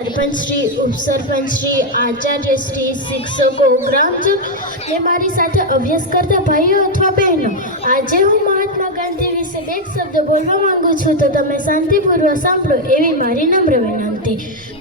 સરપંચ શ્રી, ઉપસરપંચ શ્રી, આચાર્ય શ્રી, શિક્ષકો, ગ્રામજનો ને મારી સાથે અભ્યાસ કરતા ભાઈઓ અથવા બહેનો, આજે હું મહાત્મા ગાંધી વિશે બે શબ્દ બોલવા માંગુ છું, તો તમે શાંતિપૂર્વક સાંભળો એવી મારી નમ્ર વિનંતી.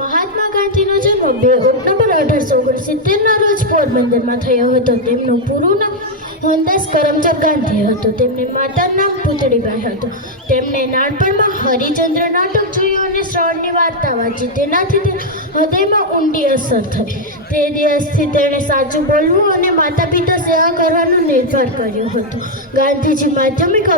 મહાત્મા ગાંધીનો જન્મ 2 ઓક્ટોબર 1869ના રોજ પોરબંદરમાં થયો હતો. તેમનું પૂરું નામ મોહનદાસ કરમચંદ ગાંધી હતું. તેમની માતાનું નામ પુતળીબાઈ હતું. તેમણે નાનપણમાં હરિચંદ્ર નાટક જોયું અને શ્રવણની વાર્તા વાંચી. તેનાથી તે હૃદયમાં ઊંડી અસર થઈ. તે દિવસથી તેણે સાચું બોલવું અને માતા પિતા સેવા કરવાનું નિર્ધાર કર્યો હતો. ગાંધીજી માધ્યમિક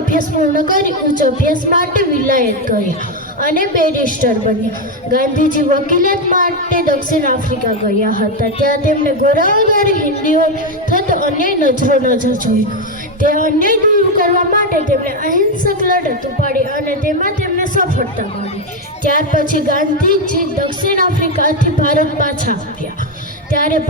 અભ્યાસ પૂર્ણ કરી ઉચ્ચ અભ્યાસ માટે વિલાયત ગયા અને બેરિસ્ટર બન્યા. ગાંધીજી વકીલાત માટે દક્ષિણ આફ્રિકા ગયા હતા. ત્યાં તેમણે ગોરાઓ દ્વારા હિન્દીઓ થતો અન્યાય નજર જોયો. તે અન્યાય દૂર કરવા માટે તેમણે અહિંસક લડત ઉપાડી અને તેમાં તેમને સફળતા મળી. ત્યાર પછી ગાંધીજી દક્ષિણ આફ્રિકાથી ભારત પાછા આવ્યા. ત્યારે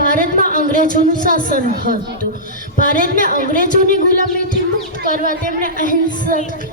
ભારતમાં અંગ્રેજોનું શાસન હતું. ભારતને અંગ્રેજોની ગુલામીથી મુક્ત કરવા તેમણે અહિંસક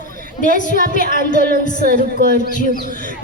દેશવ્યાપી આંદોલન શરૂ કર્યું.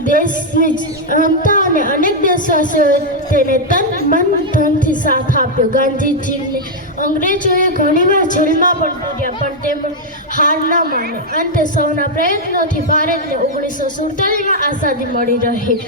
દેશની જનતા અને અનેક દેશવાસીઓએ તેને તન મન ધનથી સાથ આપ્યો. ગાંધીજીને અંગ્રેજોએ ઘણીવાર જેલમાં પણ પૂર્યા, પણ તેમણે હાર ન માની. અંતે સૌના પ્રયત્નોથી ભારતને 1947માં આઝાદી મળી રહી.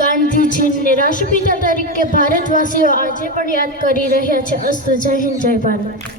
ગાંધીજીને રાષ્ટ્રપિતા તરીકે ભારતવાસીઓ આજે પણ યાદ કરી રહ્યા છે. અસ્તુ. જય હિન્દ, જય ભારત.